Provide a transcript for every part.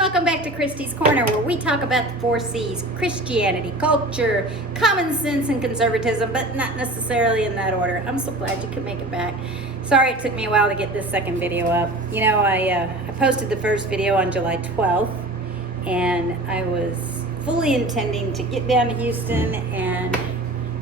Welcome back to Christy's Corner, where we talk about the 4 C's: Christianity, culture, common sense, and conservatism, but not necessarily in that order. I'm so glad you could make it back. Sorry it took me a while to get this second video up. You know, I posted the first video on July 12th, and I was fully intending to get down to Houston and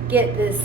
get this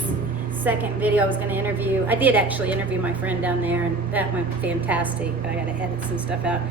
second video. I was going to interview, I did actually interview my friend down there, and that went fantastic, but I got to edit some stuff out.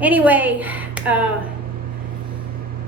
Anyway,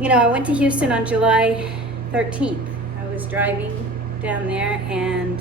you know, I went to Houston on July 13th. I was driving down there, and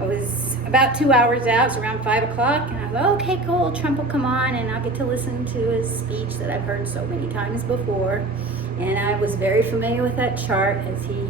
I was about 2 hours out. It was around 5 o'clock, and I thought, okay, cool, Trump will come on, and I'll get to listen to his speech that I've heard so many times before. And I was very familiar with that chart as he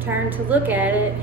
turned to look at it,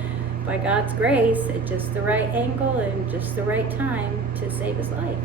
by God's grace, at just the right angle and just the right time to save his life.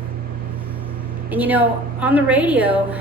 And you know, on the radio,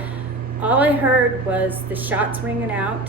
all I heard was the shots ringing out.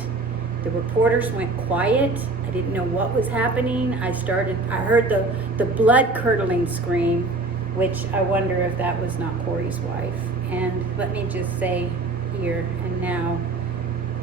The reporters went quiet. I didn't know what was happening. I heard the blood-curdling scream, which I wonder if that was not Corey's wife. And let me just say here and now,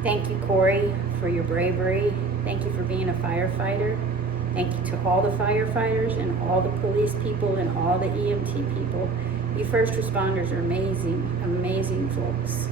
thank you, Corey, for your bravery. Thank you for being a firefighter. Thank you to all the firefighters and all the police people and all the EMT people. You first responders are amazing, amazing folks.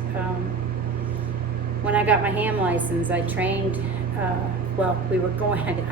When I got my ham license, I trained, I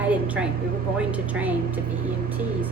didn't train, we were going to train to be EMTs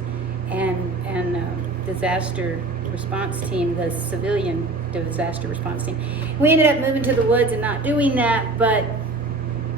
and disaster response team, the civilian disaster response team. We ended up moving to the woods and not doing that, but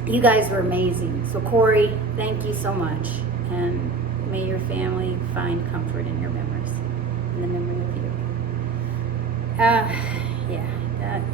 you guys were amazing. So Corey, thank you so much. And may your family find comfort in your memories, in the memory of you.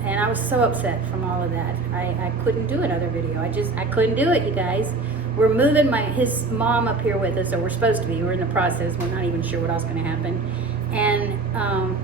And I was so upset from all of that. I couldn't do another video. I couldn't do it, you guys. We're moving his mom up here with us, or we're supposed to be. We're in the process. We're not even sure what else is going to happen. And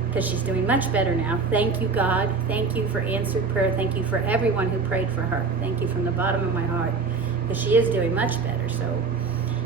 because she's doing much better now. Thank you, God. Thank you for answered prayer. Thank you for everyone who prayed for her. Thank you from the bottom of my heart, because she is doing much better. So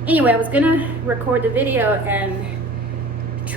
anyway, I was going to record the video, and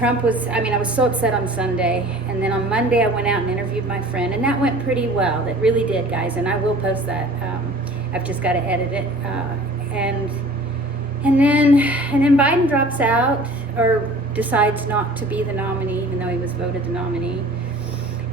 I was so upset on Sunday, and then on Monday I went out and interviewed my friend, and that went pretty well. That really did, guys, and I will post that. I've just got to edit it. And then Biden drops out, or decides not to be the nominee, even though he was voted the nominee.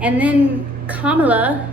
And then Kamala,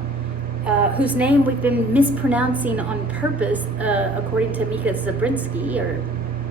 whose name we've been mispronouncing on purpose, according to Mika Zabrinsky, or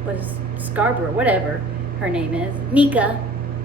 was Scarborough, whatever her name is. Mika,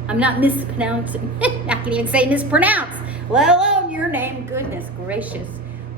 I'm not mispronouncing. I can even say mispronounce, let alone your name. Goodness gracious.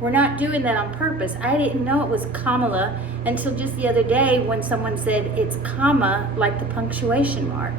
We're not doing that on purpose. I didn't know it was Kamala until just the other day when someone said it's comma, like the punctuation mark.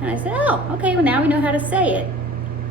And I said, oh, okay, well now we know how to say it.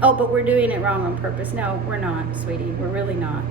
Oh, but we're doing it wrong on purpose. No, we're not, sweetie. We're really not.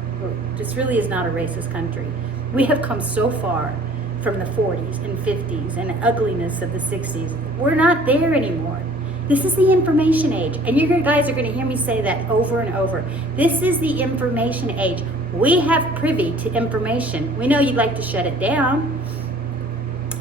This really is not a racist country. We have come so far from the 40s and 50s and the ugliness of the 60s. We're not there anymore. This is the information age. And you guys are going to hear me say that over and over. This is the information age. We have privy to information. We know you'd like to shut it down.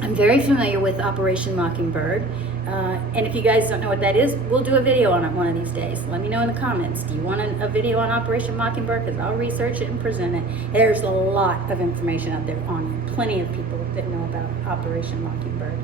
I'm very familiar with Operation Mockingbird. And if you guys don't know what that is, we'll do a video on it one of these days. Let me know in the comments. Do you want a video on Operation Mockingbird? Because I'll research it and present it. There's a lot of information out there on it. Plenty of people that know about Operation Mockingbird.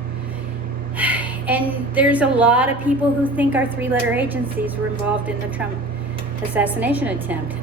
And there's a lot of people who think our 3-letter agencies were involved in the Trump assassination attempt.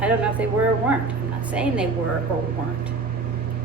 I don't know if they were or weren't. I'm not saying they were or weren't.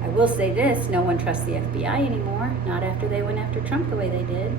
I will say this, no one trusts the FBI anymore, not after they went after Trump the way they did.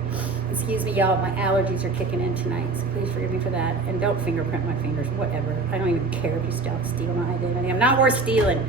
Excuse me, y'all, my allergies are kicking in tonight, so please forgive me for that. And don't fingerprint my fingers, whatever. I don't even care if you steal my identity. I'm not worth stealing.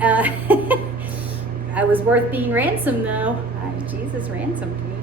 I was worth being ransomed, though. Jesus ransomed me.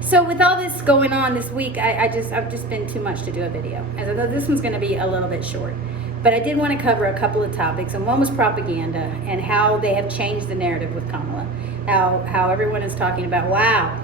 So with all this going on this week, I've just been too much to do a video. And although this one's going to be a little bit short. But I did want to cover a couple of topics, and one was propaganda and how they have changed the narrative with Kamala. How everyone is talking about, wow,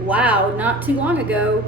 wow, not too long ago,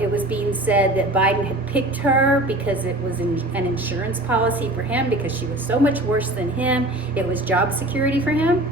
it was being said that Biden had picked her because it was an insurance policy for him, because she was so much worse than him. It was job security for him.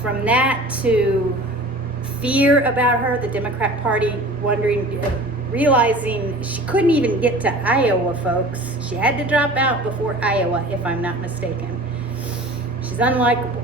From that to fear about her, the Democrat Party wondering, realizing she couldn't even get to Iowa, folks. She had to drop out before Iowa, if I'm not mistaken. She's unlikable.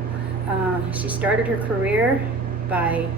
She started her career by,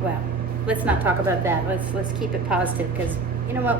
well, let's not talk about that. Let's keep it positive, because you know what?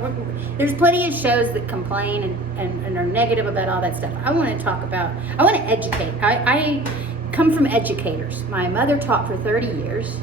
There's plenty of shows that complain and are negative about all that stuff. I want to educate. I come from educators. My mother taught for 30 years.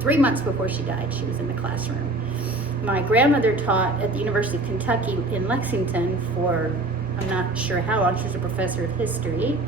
3 months before she died, she was in the classroom. My grandmother taught at the University of Kentucky in Lexington for, I'm not sure how long. She was a professor of history.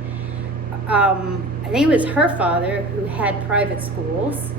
I think it was her father who had private schools.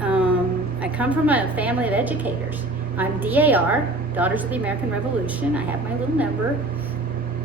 I come from a family of educators. I'm DAR, Daughters of the American Revolution. I have my little number,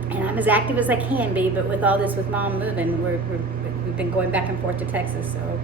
and I'm as active as I can be, but with all this, with Mom moving, we've been going back and forth to Texas, so,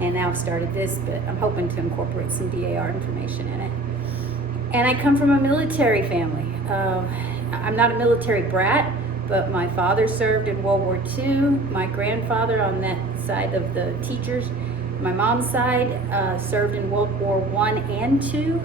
and now I've started this, but I'm hoping to incorporate some DAR information in it. And I come from a military family. I'm not a military brat, but my father served in World War II. My grandfather on that side of the teachers, my mom's side, served in World War I and II.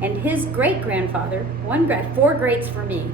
And his great-grandfather, 4 greats for me.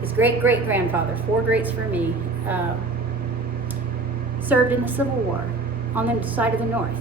His great-great-grandfather, 4 greats for me, served in the Civil War on the side of the North.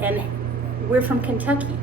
And we're from Kentucky.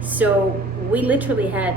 So we literally had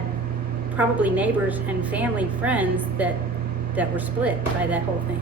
probably neighbors and family friends that were split by that whole thing.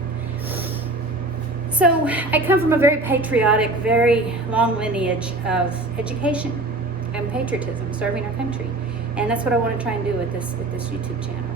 So I come from a very patriotic, very long lineage of education and patriotism, serving our country. And that's what I want to try and do with this YouTube channel.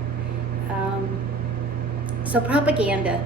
So propaganda.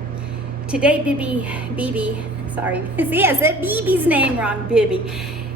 Today, Bibi, sorry, see, I said Bibi's name wrong, Bibi.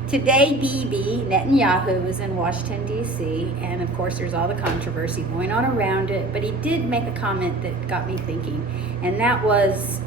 Today, Bibi Netanyahu is in Washington, D.C., and of course there's all the controversy going on around it, but he did make a comment that got me thinking, and that was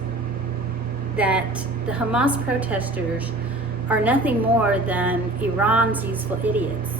that the Hamas protesters are nothing more than Iran's useful idiots.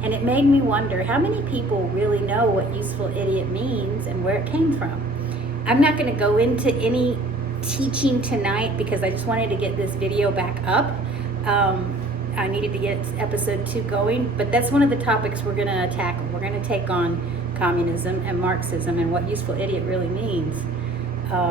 And it made me wonder how many people really know what useful idiot means and where it came from. I'm not going to go into any teaching tonight because I just wanted to get this video back up. I needed to get episode 2 going, but that's one of the topics we're going to tackle. We're going to take on communism and Marxism and what useful idiot really means.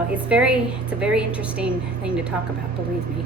It's a very interesting thing to talk about, believe me.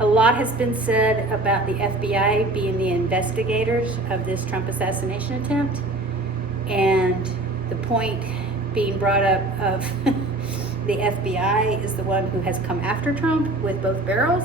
A lot has been said about the FBI being the investigators of this Trump assassination attempt, and the point being brought up of the FBI is the one who has come after Trump with both barrels.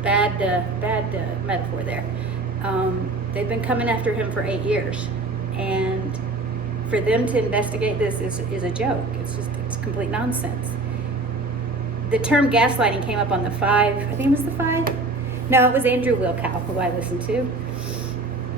Bad metaphor there. They've been coming after him for 8 years, and for them to investigate this is a joke. It's complete nonsense. The term gaslighting came up on the 5, I think it was the 5? No, it was Andrew Wilkow, who I listened to.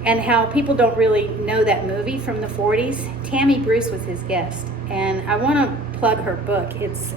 And how people don't really know that movie from the 40s. Tammy Bruce was his guest. And I want to plug her book. It's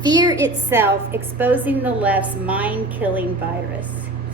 Fear Itself, Exposing the Left's Mind-Killing Virus.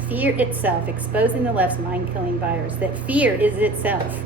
Fear Itself, Exposing the Left's Mind-Killing Virus. That fear is itself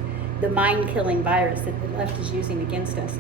the mind-killing virus that the left is using against us.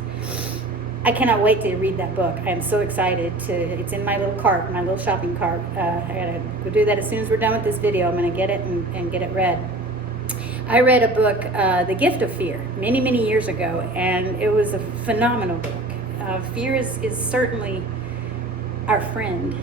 I cannot wait to read that book. I am so excited it's in my little cart, my little shopping cart. I gotta go do that as soon as we're done with this video. I'm gonna get it and get it read. I read a book, The Gift of Fear, many, many years ago, and it was a phenomenal book. Fear is certainly our friend.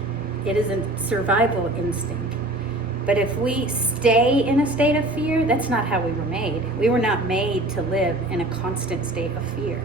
It is a survival instinct. But if we stay in a state of fear, that's not how we were made. We were not made to live in a constant state of fear.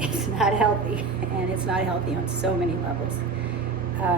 It's not healthy, and it's not healthy on so many levels.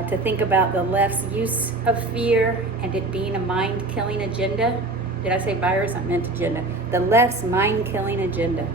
To think about the left's use of fear and it being a mind-killing agenda. Did I say virus? I meant agenda. The left's mind-killing agenda.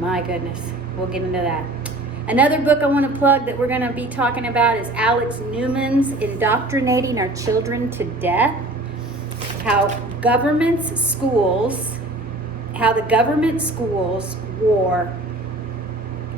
My goodness, we'll get into that. Another book I want to plug that we're going to be talking about is Alex Newman's Indoctrinating Our Children to Death. How the government schools war.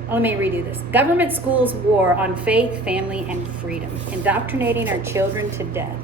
Let me redo this. Government schools war on faith, family, and freedom. Indoctrinating our children to death.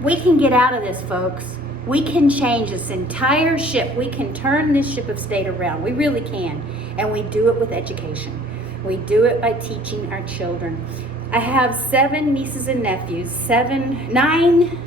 We can get out of this, folks. We can change this entire ship. We can turn this ship of state around. We really can. And we do it with education. We do it by teaching our children. I have 7 nieces and nephews, 9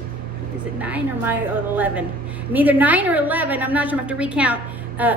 Is it 9 or 11? I'm either 9 or 11. I'm not sure. I have to recount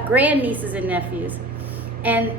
grandnieces and nephews. And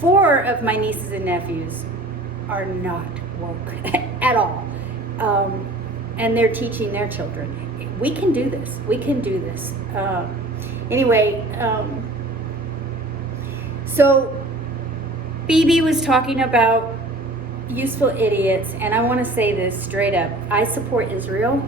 4 of my nieces and nephews are not woke at all. And they're teaching their children. We can do this. We can do this. Anyway, so Phoebe was talking about useful idiots, and I want to say this straight up. I support Israel,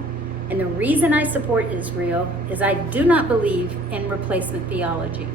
and the reason I support Israel is I do not believe in replacement theology.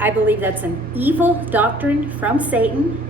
I believe that's an evil doctrine from Satan.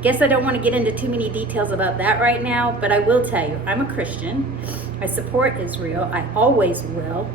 Guess I don't want to get into too many details about that right now, but I will tell you, I'm a Christian. I support Israel. I always will.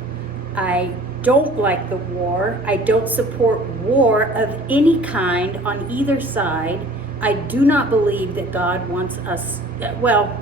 I don't like the war. I don't support war of any kind on either side. I do not believe that God wants us, well,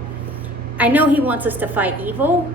I know he wants us to fight evil,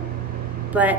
but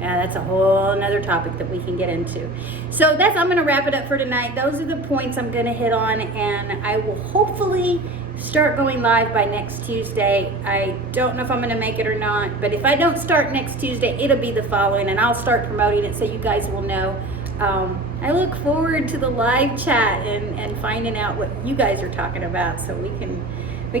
yeah, that's a whole nother topic that we can get into. So I'm going to wrap it up for tonight. Those are the points I'm going to hit on, and I will hopefully start going live by next Tuesday. I don't know if I'm going to make it or not, but if I don't start next Tuesday, it'll be the following, and I'll start promoting it so you guys will know. I look forward to the live chat and finding out what you guys are talking about so we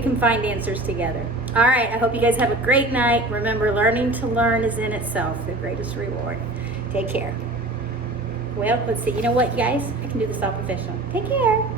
can find answers together. All right, I hope you guys have a great night. Remember, learning to learn is in itself the greatest reward. Take care. Well, let's see. You know what, you guys? I can do this all professional. Take care.